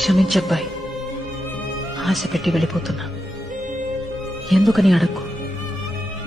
క్షమించబ్బాయి, ఆశ పెట్టి వెళ్ళిపోతున్నా. ఎందుకని అడక్కు,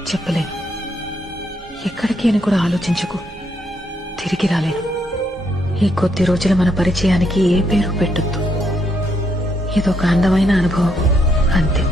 చెప్పలేను. ఎక్కడికి అని కూడా ఆలోచించుకు, తిరిగి రాలేను. ఈ కొద్ది రోజుల మన పరిచయానికి ఏ పేరు పెట్టొద్దు. ఇదొక అందమైన అనుభవం అంతే.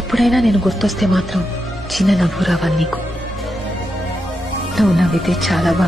ఎప్పుడైనా నేను గుర్తొస్తే మాత్రం చిన్న నవ్వు రావాలి నీకు. నువ్వు నవ్వితే చాలా బాగుంది.